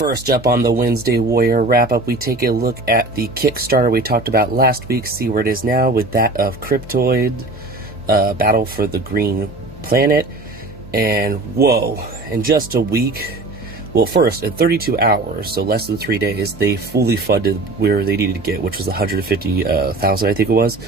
First up on the Wednesday Warrior wrap-up, we take a look at the Kickstarter we talked about last week, see where it is now with that of Cryptoid, Battle for the Green Planet. And whoa, in just a week, well, first, in 32 hours, so less than 3 days, they fully funded where they needed to get, which was 150,000, I think it was.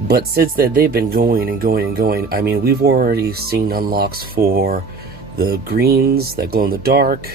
But since then, they've been going and going and going. I mean, we've already seen unlocks for the greens that glow in the dark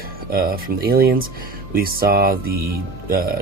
from the aliens. We saw the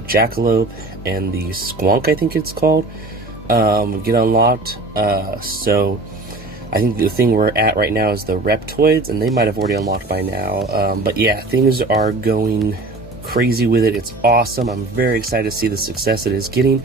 jackalope and the squonk, I think it's called, get unlocked. So I think the thing we're at right now is the Reptoids, and they might have already unlocked by now. But yeah, things are going crazy with it. It's awesome. I'm very excited to see the success it is getting.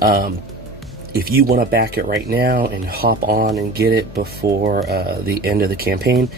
If you want to back it right now and hop on and get it before the end of the campaign,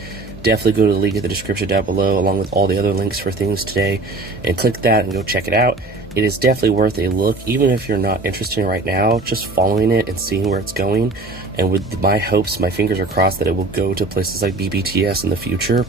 definitely go to the link in the description down below, along with all the other links for things today, and click that and go check it out. It is definitely worth a look, even if you're not interested in it right now, just following it and seeing where it's going. And with my hopes, my fingers are crossed that it will go to places like BBTS in the future.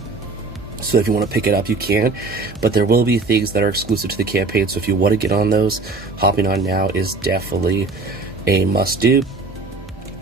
So if you want to pick it up, you can. But there will be things that are exclusive to the campaign, so if you want to get on those, hopping on now is definitely a must-do.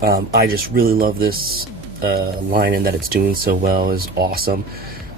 I just really love this line, and that it's doing so well is awesome.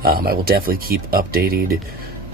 I will definitely keep updating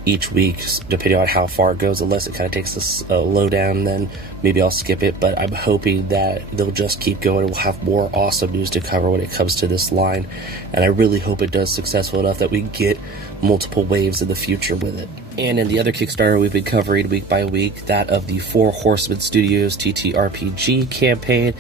each week depending on how far it goes, unless it kind of takes a lowdown, then maybe I'll skip it. But I'm hoping that they'll just keep going. We'll have more awesome news to cover when it comes to this line, and I really hope it does successful enough that we get multiple waves in the future with it. And in the other Kickstarter we've been covering week by week, that of the Four Horsemen Studios TTRPG campaign.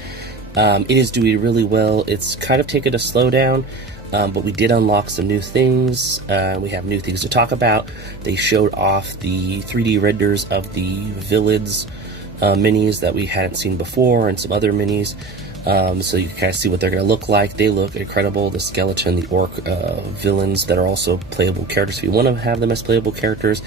It is doing really well. It's kind of taken a slowdown, but we did unlock some new things. We have new things to talk about. They showed off the 3D renders of the villains minis that we hadn't seen before, and some other minis. So you can kind of see what they're going to look like. They look incredible. The skeleton, the orc villains that are also playable characters if you want to have them as playable characters.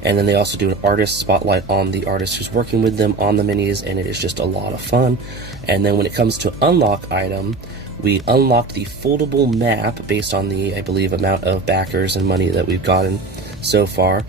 And then they also do an artist spotlight on the artist who's working with them on the minis, and it is just a lot of fun. And then when it comes to unlock item, we unlocked the foldable map based on the, I believe, amount of backers and money that we've gotten so far.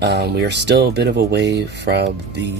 We are still a bit of a way from the,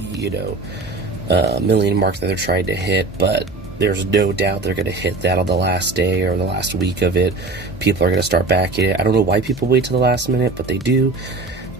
million mark that they're trying to hit, but there's no doubt they're going to hit that on the last day or the last week of it. People are going to start backing it. I don't know why people wait to the last minute, but they do.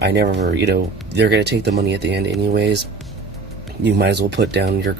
I never, they're going to take the money at the end anyways. You might as well put down your,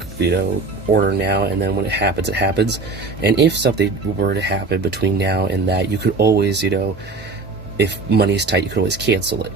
order now, and then when it happens, it happens. And if something were to happen between now and that, you could always, if money's tight, you could always cancel it.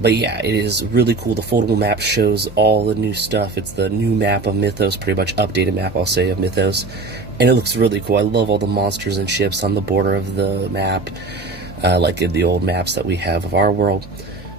But yeah, it is really cool. The foldable map shows all the new stuff. It's the new map of Mythos, pretty much updated map, I'll say, of Mythos. And it looks really cool. I love all the monsters and ships on the border of the map. Like in the old maps that we have of our world.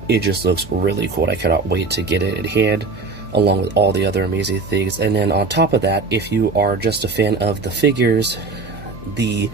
It just looks really cool. I cannot wait to get it in hand, along with all the other amazing things. And then on top of that, if you are just a fan of the figures, the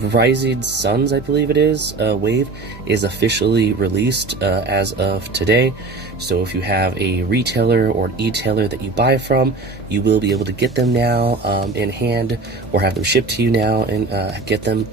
Rising Suns, I believe it is, wave is officially released as of today. So if you have a retailer or an e-tailer that you buy from, you will be able to get them now in hand, or have them shipped to you now and get them.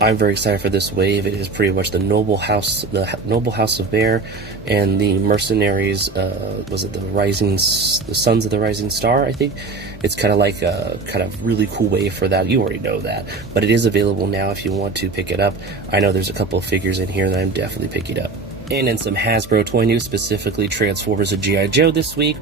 I'm very excited for this wave. It is pretty much the Noble House of Bear, and the Mercenaries. Was it the Sons of the Rising Star? I think it's kind of like a really cool wave for that. You already know that, but it is available now if you want to pick it up. I know there's a couple of figures in here that I'm definitely picking up. And in some Hasbro toy news, specifically Transformers and G.I. Joe this week,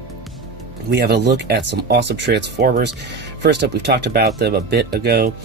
we have a look at some awesome Transformers. First up, we've talked about them a bit ago.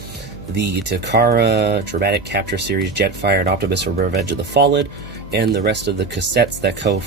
The Takara Dramatic Capture Series Jetfire and Optimus from Revenge of the Fallen, and the rest of the cassettes that go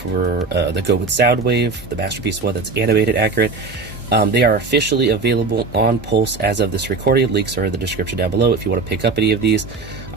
with Soundwave, the Masterpiece one that's animated accurate. They are officially available on Pulse as of this recording. Links are in the description down below if you want to pick up any of these.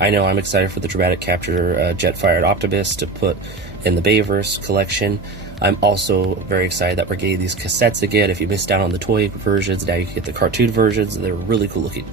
I know I'm excited for the Dramatic Capture Jetfire and Optimus to put in the Bayverse collection. I'm also very excited that we're getting these cassettes again. If you missed out on the toy versions, now you can get the cartoon versions, and they're really cool looking.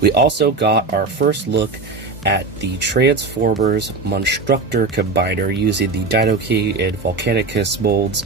We also got our first look at the Transformers Monstructor combiner using the Dino King and Volcanicus molds,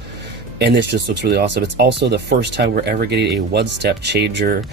and this just looks really awesome. It's also the first time we're ever getting a one-step changer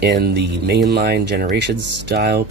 in the mainline Generations style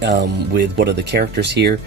with one of the characters here.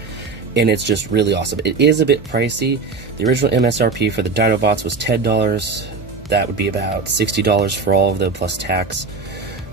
and it's just really awesome. It is a bit pricey. The original MSRP for the Dinobots was $10. That would be about $60 for all of them plus tax,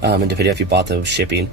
and depending if you bought those shipping.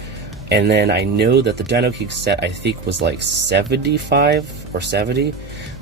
And then I know that the Dino King set I think was like $75 or $70.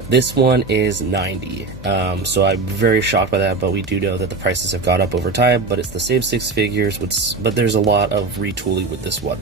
This one is $90. So I'm very shocked by that, but we do know that the prices have gone up over time, but it's the same 6 figures, but there's a lot of retooling with this one,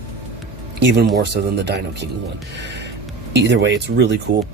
even more so than the Dino King one. Either way, it's really cool.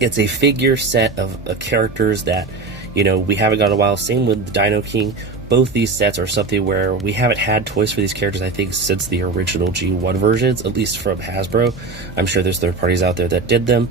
It's a figure set of characters that, you know, we haven't got in a while. Same with the Dino King. Both these sets are something where we haven't had toys for these characters, I think, since the original G1 versions, at least from Hasbro. I'm sure there's third parties out there that did them,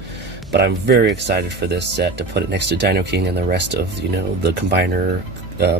but I'm very excited for this set to put it next to Dino King and the rest of, you know, the combiner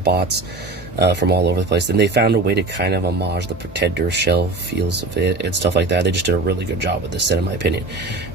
bots from all over the place. And they found a way to kind of homage the Pretender shell feels of it and stuff like that. They just did a really good job with this set, in my opinion.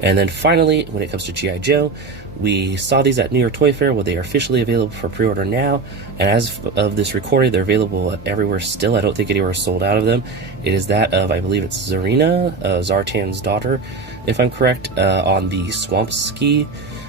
And then finally, when it comes to G.I. Joe, we saw these at New York Toy Fair, where they are officially available for pre-order now. And as of this recording, they're available everywhere still. I don't think anywhere is sold out of them. It is that of, I believe it's Zarina, Zartan's daughter, if I'm correct, on the Swamp Ski,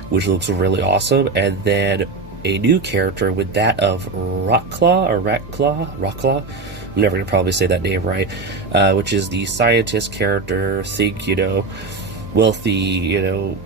which looks really awesome. And then a new character with that of Rottclaw. I'm never going to probably say that name right, which is the scientist character, think, you know, wealthy, you know,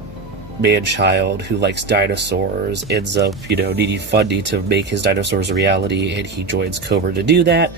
man-child who likes dinosaurs, ends up, you know, needing funding to make his dinosaurs a reality, and he joins Cobra to do that,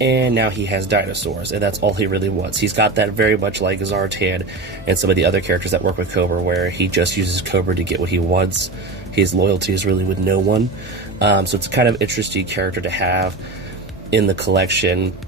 and now he has dinosaurs, and that's all he really wants. He's got that very much like Zartan and some of the other characters that work with Cobra, where he just uses Cobra to get what he wants. His loyalty is really with no one. So it's kind of interesting character to have in the collection.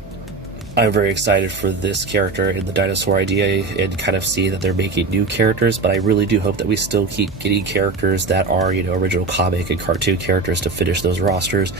I'm very excited for this character and the dinosaur idea, and kind of see that they're making new characters, but I really do hope that we still keep getting characters that are, you know, original comic and cartoon characters to finish those rosters.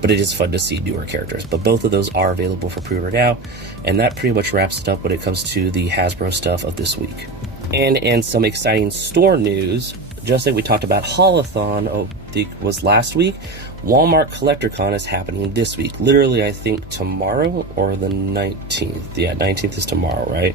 But it is fun to see newer characters. But both of those are available for pre-order now, and that pretty much wraps it up when it comes to the Hasbro stuff of this week. And some exciting store news. Just like we talked about Haulathon, I think was last week, Walmart CollectorCon is happening this week. Literally, I think tomorrow or the 19th. Yeah, 19th is tomorrow, right?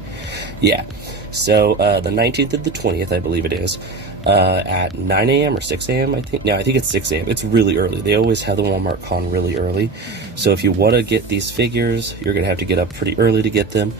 Yeah. So the 19th and the 20th, I believe it is, at 9 a.m. or 6 a.m., I think. No, I think it's 6 a.m. It's really early. They always have the Walmart Con really early. So if you want to get these figures, you're going to have to get up pretty early to get them.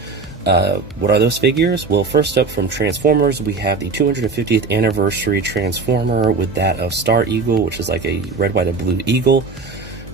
What are those figures? Well, first up from Transformers, we have the 250th anniversary Transformer with that of Star Eagle, which is like a red, white, and blue eagle.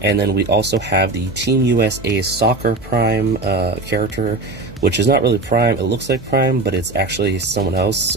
And then we also have the Team USA Soccer Prime character, which is not really Prime. It looks like Prime, but it's actually someone else,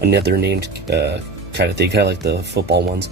another named kind of thing, kind of like the football ones.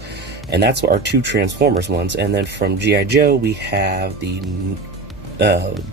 And that's our two Transformers ones. And then from G.I. Joe, we have the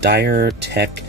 Dire Tech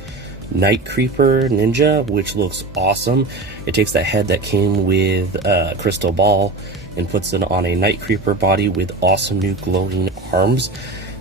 Night Creeper Ninja, which looks awesome. It takes that head that came with Crystal Ball and puts it on a Night Creeper body with awesome new glowing arms.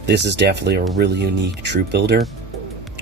This is definitely a really unique troop builder,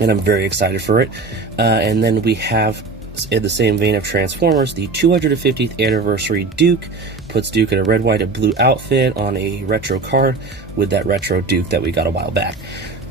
and I'm very excited for it. And then we have, in the same vein of Transformers, the 250th anniversary Duke. Puts Duke in a red, white, and blue outfit on a retro card with that retro Duke that we got a while back.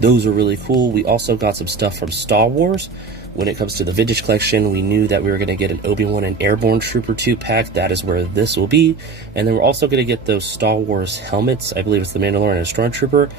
Those are really cool. We also got some stuff from Star Wars. When it comes to the vintage collection, we knew that we were going to get an Obi-Wan and Airborne Trooper 2-pack. That is where this will be. And then we're also going to get those Star Wars helmets. I believe it's the Mandalorian and Stormtrooper.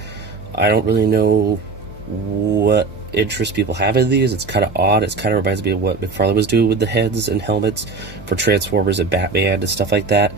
I don't really know what interest people have in these. It's kind of odd. It kind of reminds me of what McFarlane was doing with the heads and helmets for Transformers and Batman and stuff like that.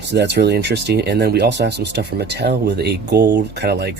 So that's really interesting. And then we also have some stuff from Mattel with a gold, kind of like,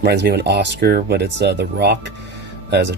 reminds me of an Oscar, but it's The Rock as a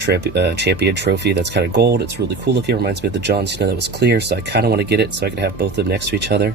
champion trophy that's kind of gold. It's really cool looking. It reminds me of the John Cena that was clear, so I kind of want to get it so I can have both of them next to each other.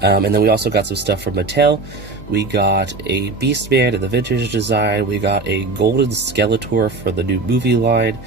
And then we also got some stuff from Mattel. We got a Beastman in the vintage design. We got a golden Skeletor for the new movie line,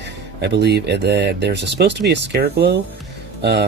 I believe. And then there's supposed to be a Scareglow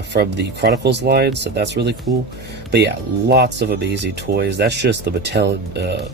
from the Chronicles line, so that's really cool. But yeah, lots of amazing toys. That's just the Mattel and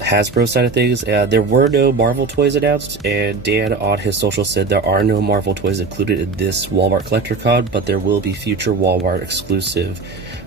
Hasbro side of things. There were no Marvel toys announced, and Dan on his social said there are no Marvel toys included in this Walmart CollectorCon, but there will be future Walmart exclusive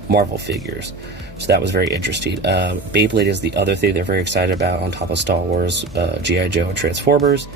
Marvel figures. So that was very interesting. Beyblade is the other thing they're very excited about on top of Star Wars, G.I. Joe, and Transformers.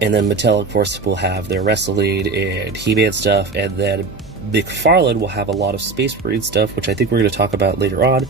And then Mattel, of course, will have their Wrestling and He-Man stuff, and then McFarlane will have a lot of Space Marine stuff, which I think we're going to talk about later on,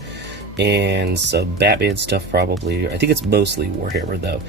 and some Batman stuff probably. I think it's mostly Warhammer, though.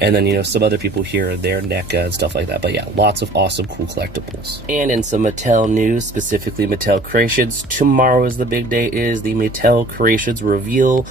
And then, you know, some other people here and there, NECA and stuff like that. But yeah, lots of awesome, cool collectibles. And in some Mattel news, specifically Mattel Creations, tomorrow is the big day, is the Mattel Creations reveal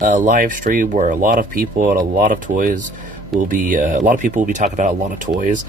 live stream where a lot of people and a lot of toys will be, a lot of people will be talking about a lot of toys.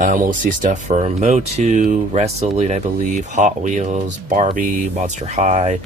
We'll see stuff from Motu, Wrestling, I believe, Hot Wheels, Barbie, Monster High,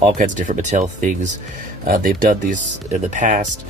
all kinds of different Mattel things. They've done these in the past,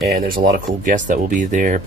and there's a lot of cool guests that will be there.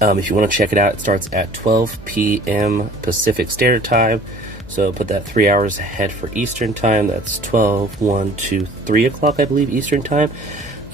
If you want to check it out, it starts at 12 p.m. Pacific Standard Time. So put that 3 hours ahead for Eastern Time. That's 12, 1, 2, 3 o'clock, I believe, Eastern Time.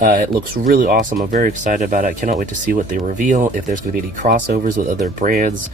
It looks really awesome. I'm very excited about it. I cannot wait to see what they reveal, if there's going to be any crossovers with other brands,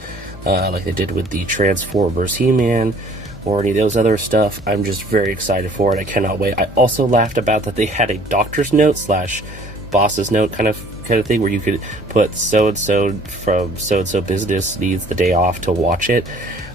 like they did with the Transformers He-Man, or any of those other stuff. I'm just very excited for it. I cannot wait. I also laughed about that they had a doctor's note / boss's note kind of thing, where you could put so-and-so from so-and-so business needs the day off to watch it.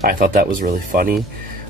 I thought that was really funny.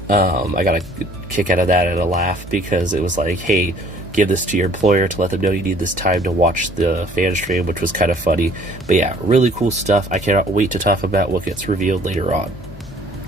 I got a kick out of that and a laugh, because it was like, hey, give this to your employer to let them know you need this time to watch the fan stream, which was kind of funny. But yeah, really cool stuff. I cannot wait to talk about what gets revealed later on.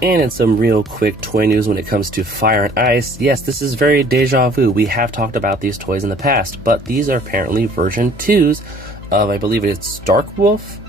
And in some real quick toy news when it comes to Fire and Ice, yes, this is very deja vu. We have talked about these toys in the past, but these are apparently version 2s of, I believe it's Dark Wolf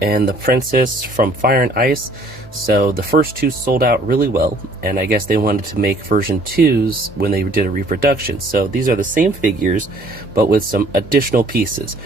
and the Princess from Fire and Ice. So the first two sold out really well, and I guess they wanted to make version 2s when they did a reproduction. So these are the same figures, but with some additional pieces.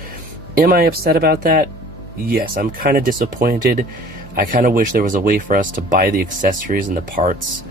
Am I upset about that? Yes, I'm kind of disappointed. I kind of wish there was a way for us to buy the accessories and the parts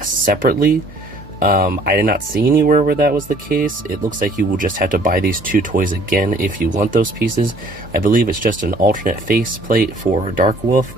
separately. I did not see anywhere where that was the case. It looks like you will just have to buy these two toys again if you want those pieces. I believe it's just an alternate faceplate for Dark Wolf.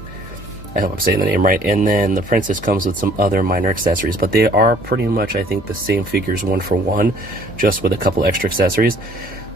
I hope I'm saying the name right. And then the Princess comes with some other minor accessories, but they are pretty much, I think, the same figures 1 for 1, just with a couple extra accessories.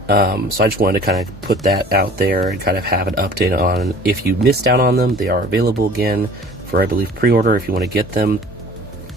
So I just wanted to kind of put that out there and kind of have an update on, if you missed out on them, they are available again for, I believe, pre-order if you want to get them.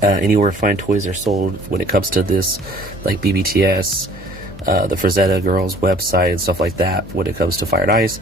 Anywhere fine toys are sold when it comes to this, like BBTS, the Frazetta Girls website and stuff like that when it comes to Fire and Ice.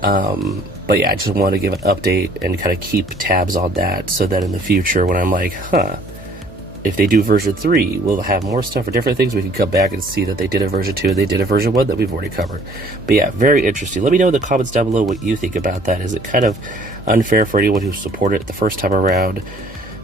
But yeah, I just wanted to give an update and kind of keep tabs on that, so that in the future when I'm like, if they do version 3, we'll have more stuff for different things. We can come back and see that they did a version 2 and they did a version 1 that we've already covered. But yeah, very interesting. Let me know in the comments down below what you think about that. Is it kind of unfair for anyone who supported it the first time around,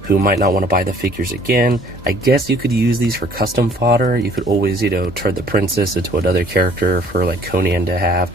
who might not want to buy the figures again? I guess you could use these for custom fodder. You could always, you know, turn the Princess into another character for like Conan to have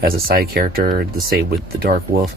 as a side character, the same with the Dark Wolf.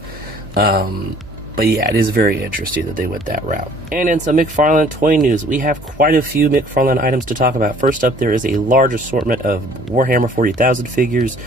But yeah, it is very interesting that they went that route. And in some McFarlane toy news, we have quite a few McFarlane items to talk about. First up, there is a large assortment of Warhammer 40,000 figures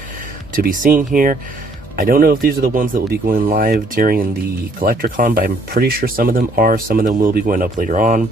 to be seen here. I don't know if these are the ones that will be going live during the CollectorCon, but I'm pretty sure some of them are. Some of them will be going up later on.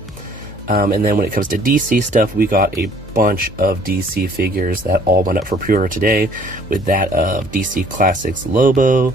And then when it comes to DC stuff, we got a bunch of DC figures that all went up for pre-order today, with that of DC Classics Lobo.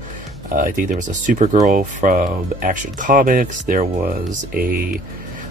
I think there was a Supergirl from Action Comics. There was I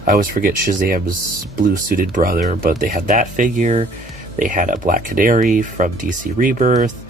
always forget Shazam's blue-suited brother, but they had that figure. They had a Black Canary from DC Rebirth.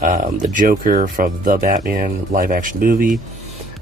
The Joker from the Batman live-action movie.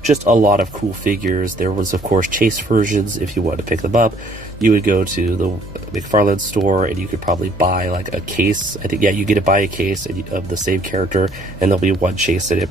Just a lot of cool figures. There was, of course, chase versions. If you wanted to pick them up, you would go to the McFarlane store and you could probably buy like a case. I think, yeah, you get to buy a case of the same character, and there'll be one chase in it.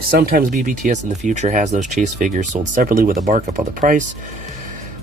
Sometimes BBTS in the future has those chase figures sold separately with a markup on the price,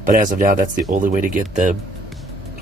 but as of now, that's the only way to get them.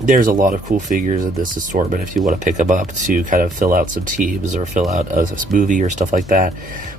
There's a lot of cool figures in this assortment if you want to pick them up to kind of fill out some teams or fill out a movie or stuff like that.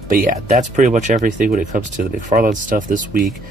But yeah, that's pretty much everything when it comes to the McFarlane stuff this week.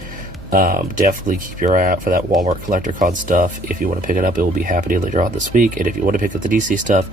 Definitely keep your eye out for that Walmart CollectorCon stuff. If you want to pick it up, it will be happening later on this week. And if you want to pick up the DC stuff,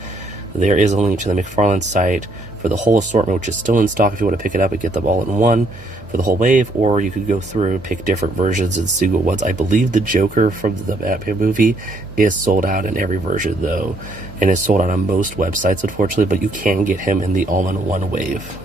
there is a link to the McFarlane site for the whole assortment, which is still in stock if you want to pick it up and get them all in one for the whole wave, or you could go through and pick different versions and single ones. I believe the Joker from the Batman movie is sold out in every version, though, and is sold out on most websites, unfortunately, but you can get him in the all-in-one wave.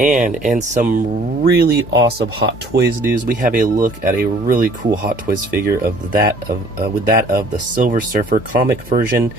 And some really awesome Hot Toys news. We have a look at a really cool Hot Toys figure of the Silver Surfer comic version,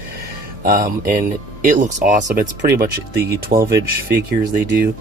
and it looks awesome. It's pretty much the 12-inch figures they do,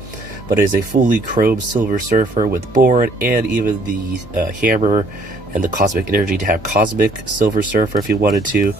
but it is a fully chrome Silver Surfer with board and even the hammer and the cosmic energy to have cosmic Silver Surfer if you wanted to.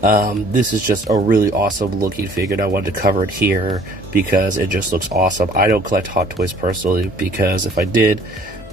This is just a really awesome looking figure, and I wanted to cover it here because it just looks awesome. I don't collect Hot Toys personally because if I did,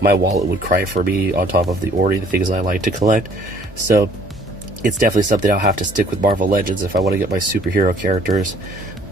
my wallet would cry for me on top of the things I like to collect. So it's definitely something I'll have to stick with Marvel Legends if I want to get my superhero characters.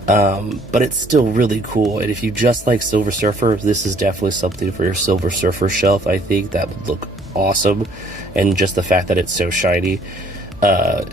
But it's still really cool, and if you just like Silver Surfer, this is definitely something for your Silver Surfer shelf. I think that would look awesome, and just the fact that it's so shiny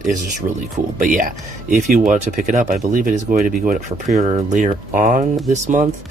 is just really cool. But yeah, if you want to pick it up, I believe it is going to be going up for pre-order later on this month.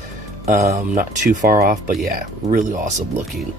Not too far off, but yeah, really awesome looking.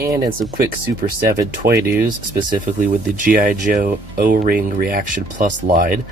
And in some quick Super 7 toy news, specifically with the G.I. Joe O-Ring Reaction Plus line,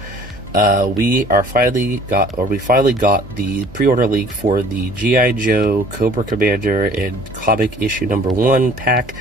we finally got the pre-order link for the G.I. Joe Cobra Commander and comic issue #1 pack.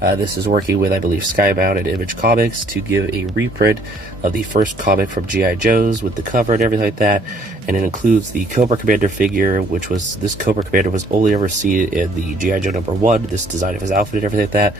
This is working with, I believe, Skybound and Image Comics to give a reprint of the first comic from G.I. Joe's with the cover and everything like that. And it includes the Cobra Commander figure, this Cobra Commander was only ever seen in the G.I. Joe #1, this design of his outfit and everything like that.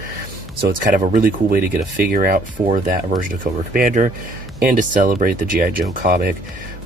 So it's kind of a really cool way to get a figure out for that version of Cobra Commander and to celebrate the G.I. Joe comic,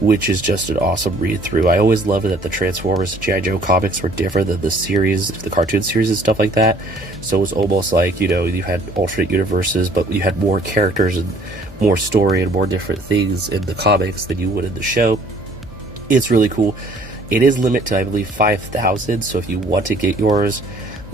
which is just an awesome read-through. I always loved that the Transformers G.I. Joe comics were different than the series, the cartoon series and stuff like that. So it was almost like, you had alternate universes, but you had more characters and more story and more different things in the comics than you would in the show. It's really cool. It is limited to, I believe, 5,000, so if you want to get yours,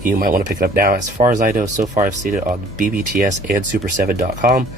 you might want to pick it up now. As far as I know, so far I've seen it on BBTS and Super7.com.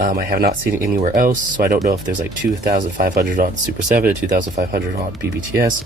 I have not seen it anywhere else, so I don't know if there's like 2,500 on Super 7 and 2,500 on BBTS,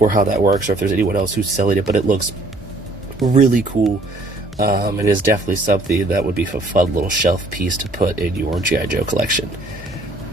or how that works, or if there's anyone else who's selling it, but it looks really cool. It is definitely something that would be a fun little shelf piece to put in your G.I. Joe collection.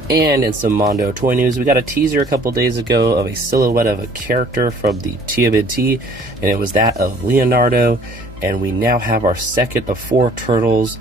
And in some Mondo toy news, we got a teaser a couple days ago of a silhouette of a character from the TMNT, and it was that of Leonardo, and we now have our second of 4 turtles.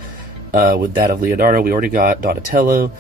With that of Leonardo, we already got Donatello.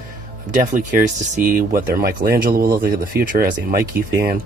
I'm definitely curious to see what their Michelangelo will look like in the future as a Mikey fan.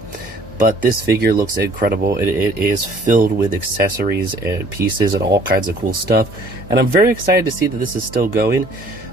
But this figure looks incredible. It is filled with accessories and pieces and all kinds of cool stuff. And I'm very excited to see that this is still going.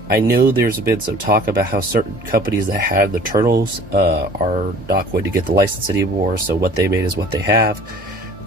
I know there's been some talk about how certain companies that had the Turtles are not going to get the license anymore, so what they made is what they have.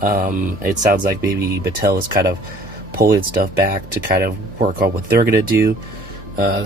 It sounds like maybe Mattel is kind of pulling stuff back to kind of work on what they're going to do.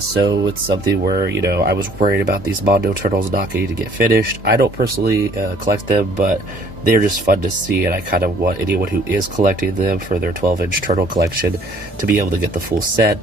So it's something where, I was worried about these Mondo Turtles not getting to get finished. I don't personally collect them, but they're just fun to see, and I kind of want anyone who is collecting them for their 12-inch turtle collection to be able to get the full set.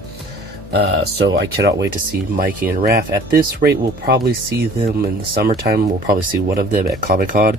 So I cannot wait to see Mikey and Raph. At this rate, we'll probably see them in the summertime. We'll probably see one of them at Comic-Con,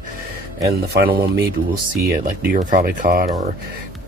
and the final one maybe we'll see at like New York Comic-Con or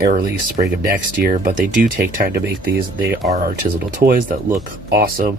early spring of next year. But they do take time to make these. They are artisanal toys that look awesome.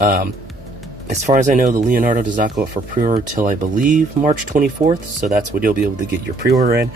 As far as I know, the Leonardo does not go up for pre-order till, I believe, March 24th, so that's when you'll be able to get your pre-order in.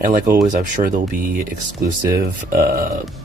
And like always, I'm sure there'll be exclusive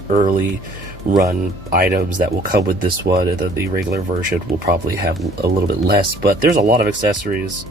early run items that will come with this one, and then the regular version will probably have a little bit less. But there's a lot of accessories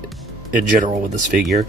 in general with this figure.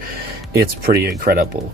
It's pretty incredible.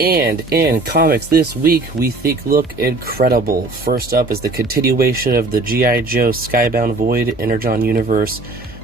And in comics this week, we think look incredible. First up is the continuation of the G.I. Joe Skybound Void Energon Universe.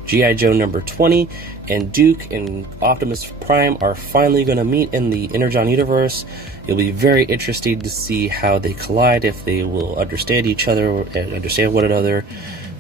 G.I. Joe number 20 and Duke and Optimus Prime are finally going to meet in the Energon universe. It'll be very interesting to see how they collide, if they will understand each other and understand one another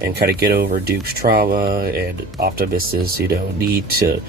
and kind of get over Duke's trauma and Optimus's, need to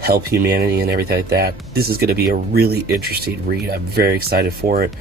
help humanity and everything like that. This is going to be a really interesting read. I'm very excited for it.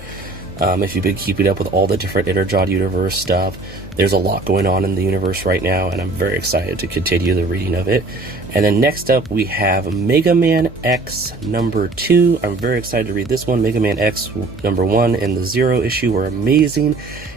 If you've been keeping up with all the different Energon universe stuff, there's a lot going on in the universe right now, and I'm very excited to continue the reading of it. And then next up, we have Mega Man X number 2. I'm very excited to read this one. Mega Man X number 1 and the Zero issue were amazing.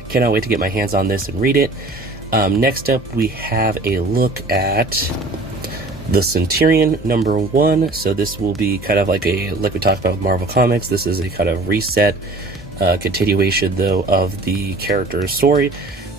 Cannot wait to get my hands on this and read it. Next up, we have a look at The Centurion #1. So this will be kind of like we talked about with Marvel Comics. This is a kind of reset, continuation though of the character's story.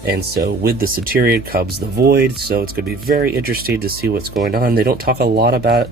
And so with the Centurion comes the Void. So it's going to be very interesting to see what's going on. They don't talk a lot about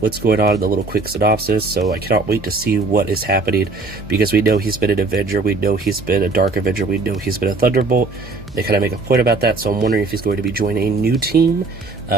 what's going on in the little quick synopsis, so I cannot wait to see what is happening, because we know he's been an Avenger, we know he's been a Dark Avenger, we know he's been a Thunderbolt. They kind of make a point about that, so I'm wondering if he's going to be joining a new team.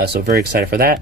So very excited for that.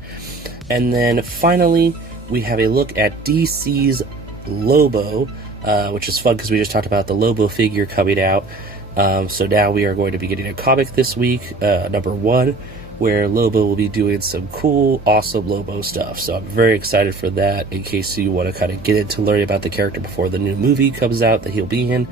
And then finally, we have a look at DC's Lobo, which is fun because we just talked about the Lobo figure coming out. So now we are going to be getting a comic this week, #1, where Lobo will be doing some cool, awesome Lobo stuff. So I'm very excited for that, in case you want to kind of get into learning about the character before the new movie comes out that he'll be in.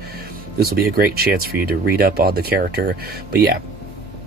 This will be a great chance for you to read up on the character. But yeah,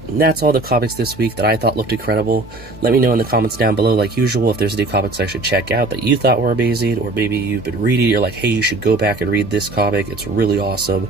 that's all the comics this week that I thought looked incredible. Let me know in the comments down below, like usual, if there's any comics I should check out that you thought were amazing, or maybe you've been reading, you're like, hey, you should go back and read this comic, it's really awesome.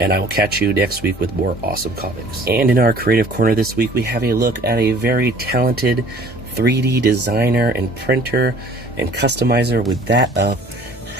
And I will catch you next week with more awesome comics. And in our creative corner this week, we have a look at a very talented 3D designer and printer and customizer with that of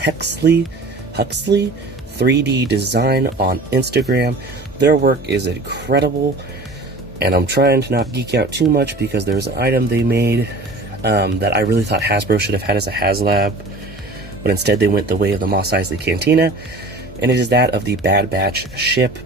Huxley 3D Design on Instagram. Their work is incredible, and I'm trying to not geek out too much because there's an item they made that I really thought Hasbro should have had as a HasLab, but instead they went the way of the Mos Eisley Cantina, and it is that of the Bad Batch ship.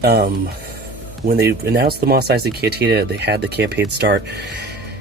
When they announced the Mos Eisley Cantina, they had the campaign start.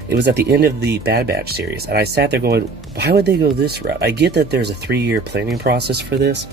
It was at the end of the Bad Batch series, and I sat there going, why would they go this route? I get that there's a 3-year planning process for this,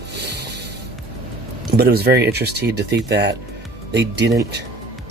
but it was very interesting to think that they didn't,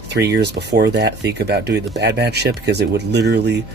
3 years before that, think about doing the Bad Batch ship, because it would literally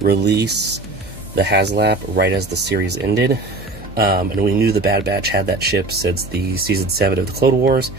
release the HasLab right as the series ended. And we knew the Bad Batch had that ship since the season 7 of the Clone Wars.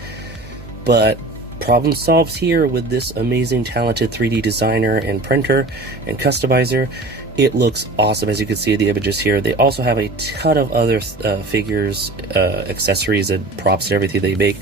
But problem solved here with this amazing, talented 3D designer and printer and customizer. It looks awesome, as you can see in the images here. They also have a ton of other figures, accessories, and props and everything they make.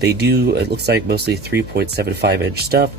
They do, it looks like, mostly 3.75-inch stuff,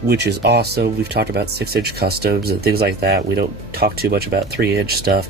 which is awesome. We've talked about 6-inch customs and things like that. We don't talk too much about 3-inch stuff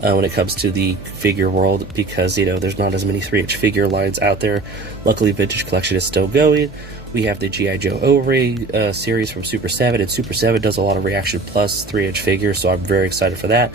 when it comes to the figure world, because, you know, there's not as many 3-inch figure lines out there. Luckily, Vintage Collection is still going. We have the G.I. Joe O-Ring series from Super 7, and Super 7 does a lot of Reaction Plus 3-inch figures, so I'm very excited for that.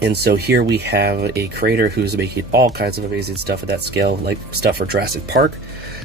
And so here we have a creator who's making all kinds of amazing stuff at that scale, like stuff for Jurassic Park.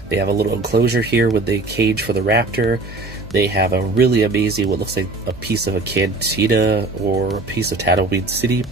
They have a little enclosure here with the cage for the raptor. They have a really amazing, what looks like a piece of a cantina or a piece of Tatooine City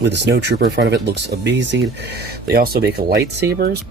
with a snowtrooper in front of it. Looks amazing. They also make lightsabers,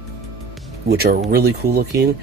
which are really cool looking.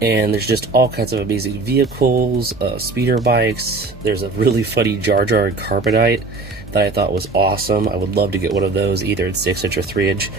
And there's just all kinds of amazing vehicles, speeder bikes. There's a really funny Jar Jar and Carbonite that I thought was awesome. I would love to get one of those, either in 6-inch or 3-inch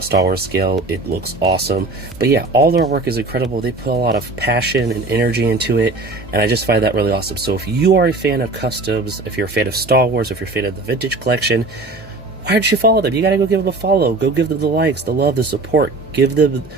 Star Wars scale. It looks awesome. But yeah, all their work is incredible. They put a lot of passion and energy into it, and I just find that really awesome. So if you are a fan of customs, if you're a fan of Star Wars, if you're a fan of the Vintage Collection, why don't you follow them? You gotta go give them a follow. Go give them the likes, the love, the support. Give them,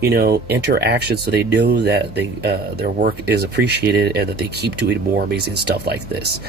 you know, interaction, so they know that they their work is appreciated and that they keep doing more amazing stuff like this.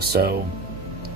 So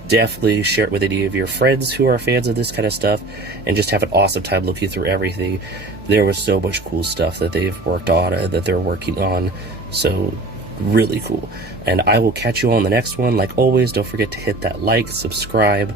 definitely share it with any of your friends who are fans of this kind of stuff, and just have an awesome time looking through everything. There was so much cool stuff that they've worked on and that they're working on, so really cool. And I will catch you on the next one. Like always, don't forget to hit that like, subscribe,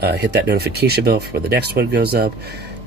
hit that notification bell for when the next one goes up.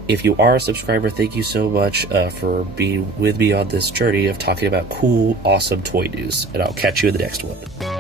If you are a subscriber, thank you so much for being with me on this journey of talking about cool, awesome toy news, and I'll catch you in the next one.